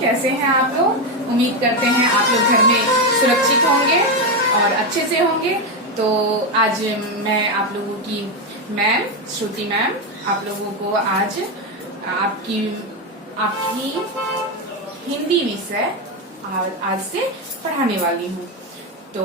कैसे हैं आप लोग। उम्मीद करते हैं आप लोग घर में सुरक्षित होंगे और अच्छे से होंगे। तो आज मैं आप लोगों की मैम श्रुति मैम आप लोगों को आज आपकी हिंदी विषय आज से पढ़ाने वाली हूँ। तो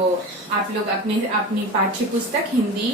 आप लोग अपनी पाठ्य पुस्तक हिंदी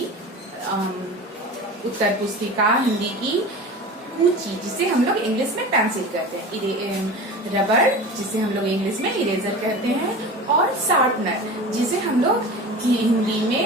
उत्तर पुस्तिका हिंदी की कूची, जिसे हम लोग इंग्लिश में पेंसिल कहते हैं, रबर जिसे हम लोग इंग्लिश में इरेजर कहते हैं, और शार्पनर जिसे हम लोग हिंदी में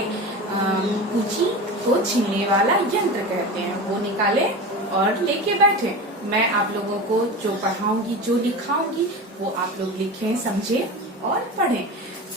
कूची को छीलने वाला यंत्र कहते हैं, वो निकाले और लेके बैठे। मैं आप लोगों को जो पढ़ाऊंगी जो लिखाऊंगी वो आप लोग लिखें, समझें और पढ़ें।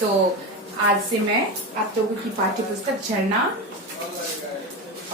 तो आज से मैं आप लोगों की पाठ्य पुस्तक झरना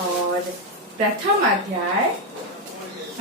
और प्रथम अध्याय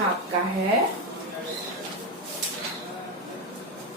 आपका है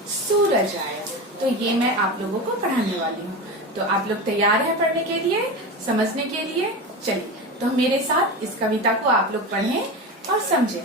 सूरज आया, तो ये मैं आप लोगों को पढ़ाने वाली हूँ। तो आप लोग तैयार हैं पढ़ने के लिए, समझने के लिए? चलिए तो मेरे साथ इस कविता को आप लोग पढ़ें और समझें।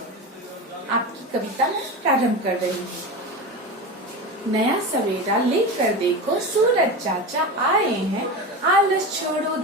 आपकी कविता मैं प्रारंभ कर रही हूँ। नया सवेरा लेकर देखो सूरज चाचा आए हैं, आलस छोड़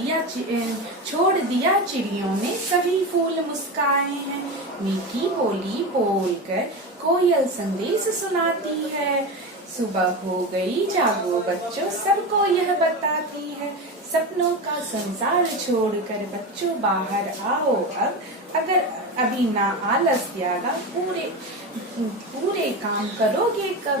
दिया चिड़ियों ने, सभी फूल मुस्काए हैं। मीठी बोली बोलकर कोयल संदेश सुनाती है, सुबह हो गई जागो बच्चों सबको यह बताती है। सपनों का संसार छोड़कर बच्चों बाहर आओ अब, अगर अभी ना आलस त्यागा पूरे काम करोगे कब।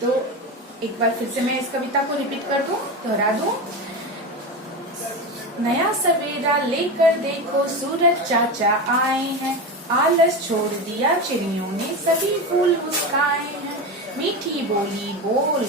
तो एक बार फिर से मैं इस कविता को रिपीट कर दूं, दोहरा दूं। नया सवेरा लेकर देखो सूरज चाचा आए हैं, आलस छोड़ दिया चिड़ियों ने, सभी फूल मुस्काए हैं। मीठी बोली बोल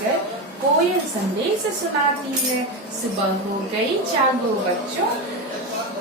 कर कोयल संदेश सुनाती है, सुबह हो गई जागो बच्चों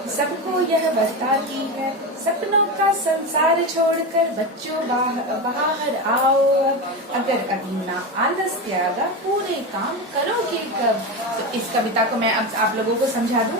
सबको यह बताती है। सपनों का संसार छोड़कर बच्चों बाहर आओ अब, अगर अभी ना आलस त्यागा पूरे काम करोगे कब। तो इस कविता को मैं अब आप लोगों को समझा दूं।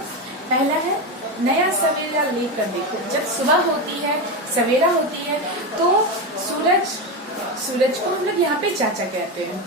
पहला है नया सवेरा लेकर देखो। जब सुबह होती है, सवेरा होती है, तो सूरज को हम लोग यहाँ पे चाचा कहते हैं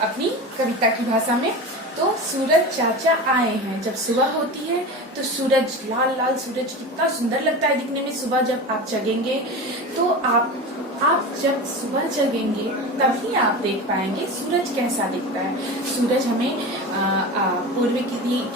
अपनी कविता की भाषा में। तो सूरज चाचा आए हैं। जब सुबह होती है तो सूरज, लाल लाल सूरज कितना सुंदर लगता है दिखने में। सुबह जब आप जगेंगे तो आप जब सुबह जगेंगे तभी आप देख पाएंगे सूरज कैसा दिखता है। सूरज हमें पूर्व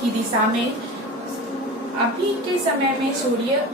की दिशा में अभी के समय में सूर्य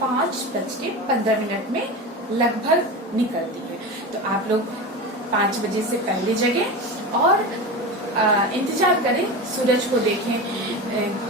5:15 में लगभग निकलती है। तो आप लोग 5 बजे से पहले जगे और इंतजार करें, सूरज को देखें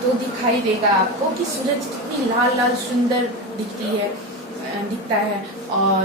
तो दिखाई देगा आपको कि सूरज कितनी लाल लाल सुंदर दिखता है और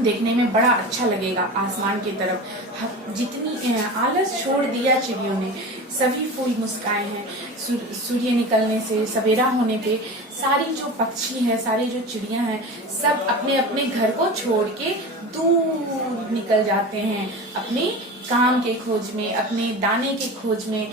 देखने में बड़ा अच्छा लगेगा आसमान की तरफ। जितनी आलस छोड़ दिया चिड़ियों ने, सभी फूल मुस्काए हैं। सूर्य निकलने से, सवेरा होने पे सारी जो पक्षी हैं, सारी जो चिड़ियां हैं, सब अपने अपने घर को छोड़ के दूर निकल जाते हैं अपने काम के खोज में, अपने दाने के खोज में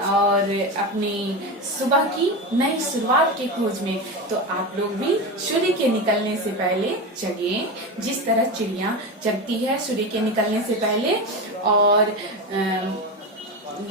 और अपनी सुबह की नई शुरुआत के खोज में। तो आप लोग भी सूर्य के निकलने से पहले जगें, जिस तरह चिड़ियां जगती है सूर्य के निकलने से पहले, और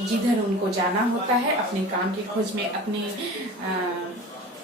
जिधर उनको जाना होता है अपने काम के खोज में, अपने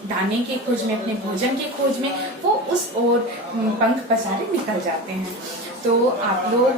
दाने के खोज में, अपने भोजन के खोज में, वो उस ओर पंख पसारे निकल जाते हैं। तो आप लोग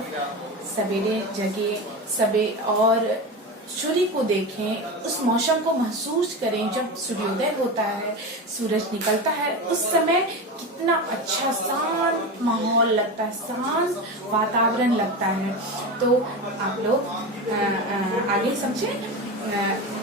सवेरे जगे और सूर्य को देखें, उस मौसम को महसूस करें। जब सूर्योदय होता है, सूरज निकलता है, उस समय कितना अच्छा शांत माहौल लगता है, शांत वातावरण लगता है। तो आप लोग आगे समझे।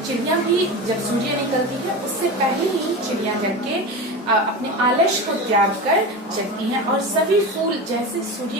चिड़िया भी जब सूर्य निकलती है उससे पहले ही चिड़िया जग के अपने आलस को त्याग कर जगती हैं, और सभी फूल जैसे सूर्य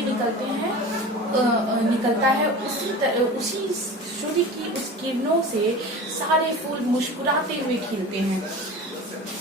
निकलता है उसी सूर्य की उस किरणों से सारे फूल मुस्कुराते हुए खिलते हैं।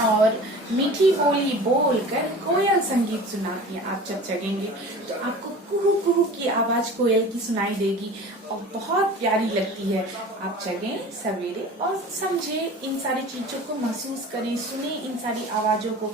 और मीठी बोली बोल कर कोयल संगीत सुनाती है। आप जब जगेंगे तो आपको कुहू कुहू की आवाज कोयल की सुनाई देगी और बहुत प्यारी लगती है। आप जगें सवेरे और समझे इन सारी चीजों को, महसूस करें, सुने इन सारी आवाजों को।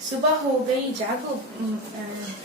सुबह हो गई, जागो।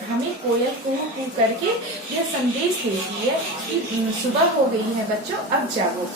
हमें कोयल कुहू कुहू करके यह संदेश देती है कि सुबह हो गई है बच्चों, अब जागो।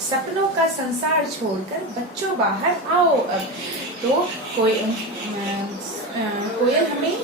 सपनों का संसार छोड़कर बच्चों बाहर आओ अब। तो कोयल हमें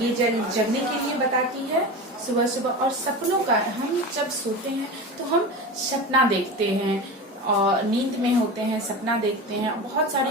ये जगने के लिए बताती है सुबह सुबह। और सपनों का, हम जब सोते हैं तो हम सपना देखते हैं और नींद में होते हैं, सपना देखते हैं, बहुत सारी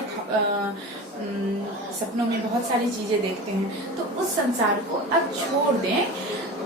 सपनों में बहुत सारी चीजें देखते हैं। तो उस संसार को अब छोड़ दें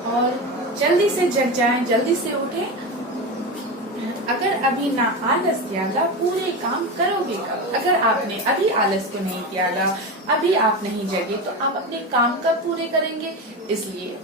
और जल्दी से जग जाएं, जल्दी से उठें। अगर अभी ना आलस त्यागा पूरे काम करोगे कब। अगर आपने अभी आलस को नहीं त्यागा, अभी आप नहीं जगे, तो आप अपने काम कब पूरे करेंगे। इसलिए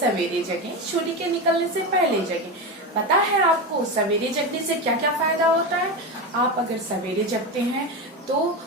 सवेरे जगें, सूर्य के निकलने से पहले जगें। पता है आपको सवेरे जगने से क्या क्या फायदा होता है। आप अगर सवेरे जगते हैं तो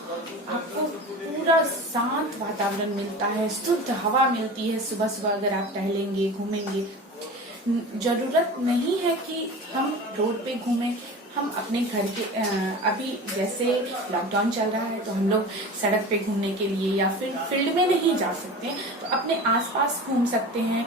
आपको पूरा शांत वातावरण मिलता है, शुद्ध हवा मिलती है। सुबह सुबह अगर आप टहलेंगे, घूमेंगे, जरूरत नहीं है कि हम रोड पे घूमें। हम अपने घर के अभी जैसे लॉकडाउन चल रहा है तो हम लोग सड़क पे घूमने के लिए या फिर फील्ड में नहीं जा सकते, तो अपने आसपास घूम सकते हैं,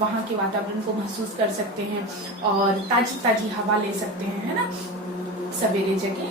वहाँ के वातावरण को महसूस कर सकते हैं और ताजी ताजी हवा ले सकते हैं, है ना। सवेरे जगें,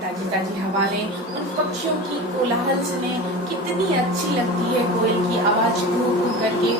ताजी ताजी हवा लें, उन पक्षियों की कोलाहल सुने, कितनी अच्छी लगती है कोयल की आवाज कू कू करके।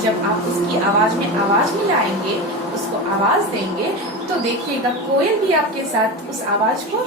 जब आप उसकी आवाज में आवाज मिलाएंगे, उसको आवाज देंगे, तो देखिएगा कोयल भी आपके साथ उस आवाज को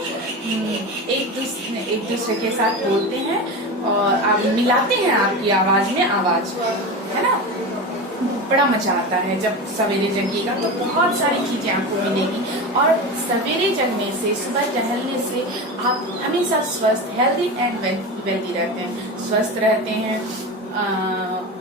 एक दूसरे के साथ बोलते हैं और आप मिलाते हैं आपकी आवाज में आवाज, है ना। बड़ा मजा आता है जब सवेरे जगिएगा तो बहुत सारी चीजें आपको मिलेगी। और सवेरे जगने से, सुबह टहलने से आप हमेशा स्वस्थ, हेल्दी एंड वेल्दी रहते हैं, स्वस्थ रहते हैं।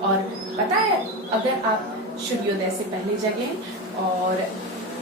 और पता है, अगर आप सूर्योदय से पहले जगें और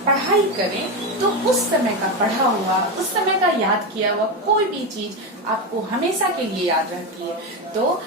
पढ़ाई करें तो उस समय का पढ़ा हुआ, उस समय का याद किया हुआ कोई भी चीज आपको हमेशा के लिए याद रहती है। तो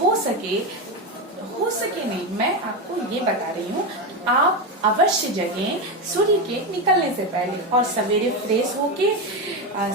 हो सके नहीं, मैं आपको ये बता रही हूँ, आप अवश्य जगें सूर्य के निकलने से पहले और सवेरे फ्रेश होके,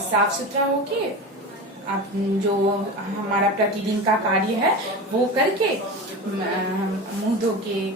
साफ सुथरा होके, आप जो हमारा प्रतिदिन का कार्य है वो करके, मुंह धो के,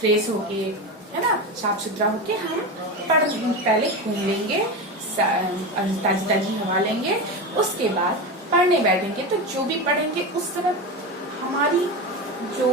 फ्रेश होके, है ना, साफ सुथरा होके हम पहले घूम लेंगे, ताजी ताजी हवा लेंगे, उसके बाद पढ़ने बैठेंगे। तो जो भी पढ़ेंगे उस समय हमारी जो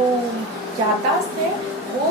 याददाश्त है वो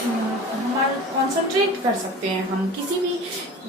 हमारा कंसंट्रेट कर सकते हैं। हम किसी भी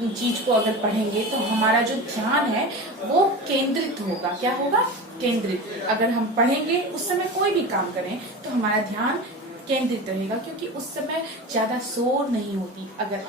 चीज को अगर पढ़ेंगे तो हमारा जो ध्यान है वो केंद्रित होगा। क्या होगा? केंद्रित। अगर हम पढ़ेंगे, उस समय कोई भी काम करें तो हमारा ध्यान केंद्रित रहेगा, क्योंकि उस समय ज्यादा शोर नहीं होती। अगर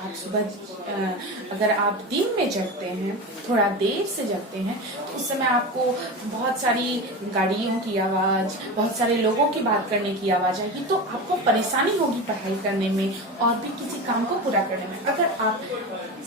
आप दिन में जगते हैं, थोड़ा देर से जगते हैं, तो उस समय आपको बहुत सारी गाड़ियों की आवाज, बहुत सारे लोगों की बात करने की आवाज आएगी, तो आपको परेशानी होगी पढ़ाई करने में और भी किसी काम को पूरा करने में। अगर आप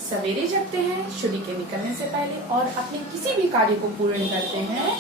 सवेरे जगते हैं सूर्य के निकलने से पहले और अपने किसी भी कार्य को पूर्ण करते हैं,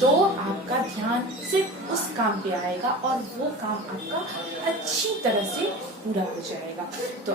तो आपका ध्यान सिर्फ उस काम पे आएगा और वो काम आपका अच्छी तरह से पूरा हो जाएगा। तो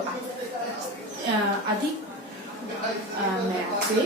मैं आपसे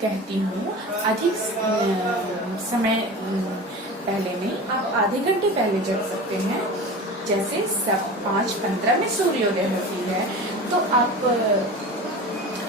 कहती हूँ, अधिक समय पहले नहीं, आप आधे घंटे पहले जग सकते हैं। जैसे 5:15 में सूर्योदय होती है, तो आप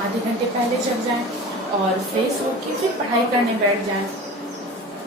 आधे घंटे पहले जग जाएं और फ्रेश होके फिर पढ़ाई करने बैठ जाएं।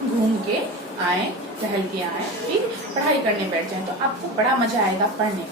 घूम के आए, टहल के आए, फिर पढ़ाई करने बैठ जाएं, तो आपको बड़ा मजा आएगा पढ़ने में।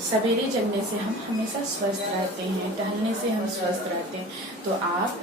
सवेरे जगने से हम हमेशा स्वस्थ रहते हैं, टहलने से हम स्वस्थ रहते हैं। तो आप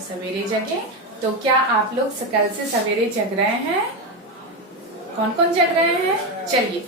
सवेरे जगें। तो क्या आप लोग कल से सवेरे जग रहे हैं? कौन कौन जग रहे हैं? चलिए,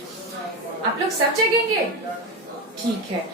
आप लोग सब जगेंगे? ठीक है।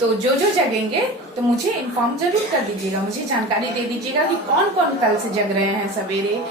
तो जो जगेंगे तो मुझे इन्फॉर्म जरूर कर दीजिएगा, मुझे जानकारी दे दीजिएगा कि कौन कौन कल से जग रहे हैं सवेरे।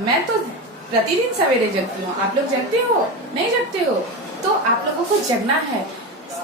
मैं तो प्रतिदिन सवेरे जगती हूँ। आप लोग जगते हो? नहीं जगते हो? तो आप लोगों को जगना है,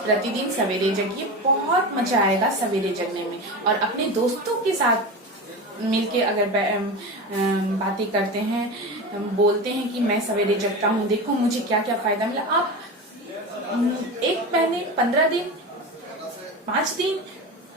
प्रतिदिन सवेरे जगिए। बहुत मजा आएगा सवेरे जगने में। और अपने दोस्तों के साथ मिलके अगर बातें करते हैं, बोलते हैं कि मैं सवेरे जगता हूँ, देखो मुझे क्या क्या फायदा मिला। आप 1 महीने, 15 दिन, 5 दिन,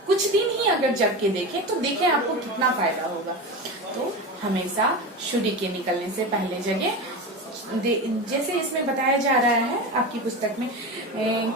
कुछ दिन ही अगर जग के देखें तो देखें आपको कितना फायदा होगा। तो हमेशा सूर्य के निकलने से पहले जगें। जैसे इसमें बताया जा रहा है आपकी पुस्तक में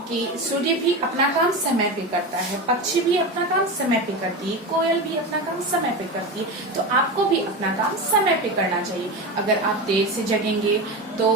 कि सूर्य भी अपना काम समय पे करता है, पक्षी भी अपना काम समय पे करती है, कोयल भी अपना काम समय पे करती है, तो आपको भी अपना काम समय पे करना चाहिए। अगर आप देर से जगेंगे तो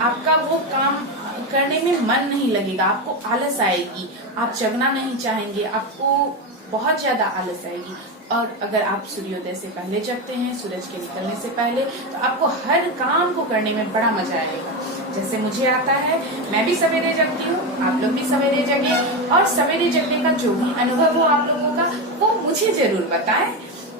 आपका वो काम करने में मन नहीं लगेगा, आपको आलस आएगी, आप जगना नहीं चाहेंगे, आपको बहुत ज्यादा आलस आएगी। और अगर आप सूर्योदय से पहले जगते हैं, सूरज के निकलने से पहले, तो आपको हर काम को करने में बड़ा मजा आएगा। जैसे मुझे आता है, मैं भी सवेरे जगती हूँ, आप लोग भी सवेरे जगे, और सवेरे जगने का जो भी अनुभव हो आप लोगों का, वो मुझे जरूर बताएं।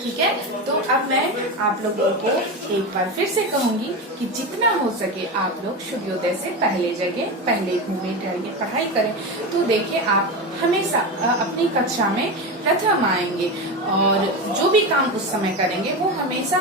ठीक है, तो अब मैं आप लोगों को एक बार फिर से कहूंगी कि जितना हो सके आप लोग सूर्योदय से पहले जगे, पहले घूमे टहले पढ़ाई करें, तो देखिए आप हमेशा अपनी कक्षा में प्रथम आएंगे, और जो भी काम उस समय करेंगे वो हमेशा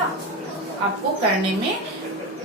आपको करने में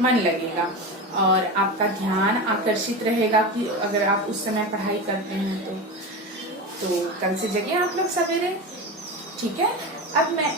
मन लगेगा, और आपका ध्यान आकर्षित रहेगा कि अगर आप उस समय पढ़ाई करते हैं तो कल से जगे आप लोग सवेरे। ठीक है, अब मैं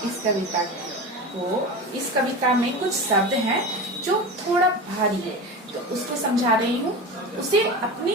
इस कविता में कुछ शब्द हैं जो थोड़ा भारी है, तो उसको समझा रही हूँ। उसे अपनी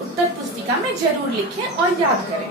उत्तर पुस्तिका में जरूर लिखें और याद करें।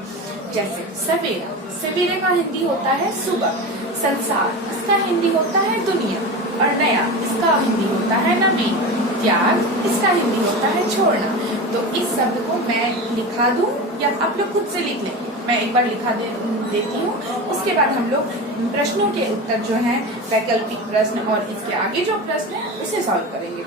जैसे सवेरा, सवेरे का हिंदी होता है सुबह। संसार, इसका हिंदी होता है दुनिया। और नया, इसका हिंदी होता है नवीन। त्याग, इसका हिंदी होता है छोड़ना। तो इस शब्द को मैं लिखा दूं या आप लोग खुद से लिख लें? मैं एक बार लिखा देती हूँ, उसके बाद हम लोग प्रश्नों के उत्तर जो हैं, वैकल्पिक प्रश्न और इसके आगे जो प्रश्न है उसे सॉल्व करेंगे।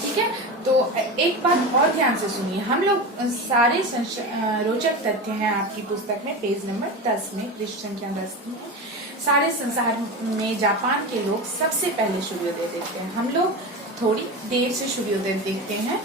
ठीक है, तो एक बात और ध्यान से सुनिए। हम लोग सारे रोचक तथ्य हैं आपकी पुस्तक में, पेज नंबर 10 में, पृष्ठ संख्या 10 की। सारे संसार में जापान के लोग सबसे पहले सूर्योदय देखते हैं, हम लोग थोड़ी देर से सूर्योदय देखते हैं,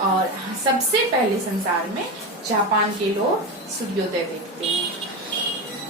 और सबसे पहले संसार में जापान के लोग सूर्योदय देखते हैं।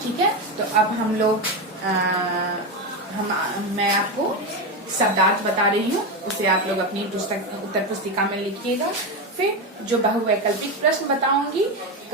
ठीक है, तो अब हम लोग मैं आपको शब्दार्थ बता रही हूँ, उसे आप लोग अपनी उत्तर पुस्तिका में लिखिएगा। फिर जो बहुवैकल्पिक प्रश्न बताऊंगी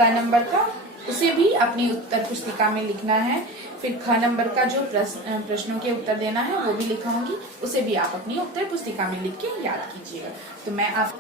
क नंबर का, उसे भी अपनी उत्तर पुस्तिका में लिखना है। फिर ख नंबर का जो प्रश्नों के उत्तर देना है वो भी लिखाऊंगी, उसे भी आप अपनी उत्तर पुस्तिका में लिख के याद कीजिएगा।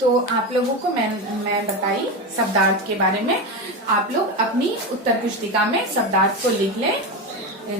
तो आप लोगों को मैं बताई शब्दार्थ के बारे में। आप लोग अपनी उत्तर पुस्तिका में शब्दार्थ को लिख लें,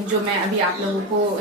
जो मैं अभी आप लोगों को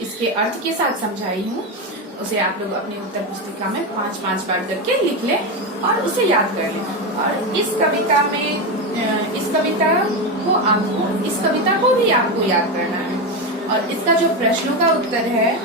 इसके अर्थ के साथ समझाई हूँ, उसे आप लोग अपनी उत्तर पुस्तिका में 5-5 बार करके लिख लें और उसे याद कर लें। और इस कविता को भी आपको याद करना है। और इसका जो प्रश्नों का उत्तर है,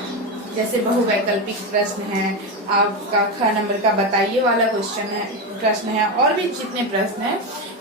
जैसे बहुवैकल्पिक प्रश्न है, आपका ख नंबर का बताइए वाला प्रश्न है, और भी जितने प्रश्न हैं,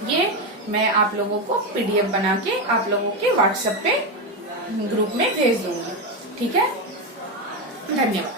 ये मैं आप लोगों को PDF बना के आप लोगों के WhatsApp पे ग्रुप में भेज दूंगी। ठीक है, धन्यवाद।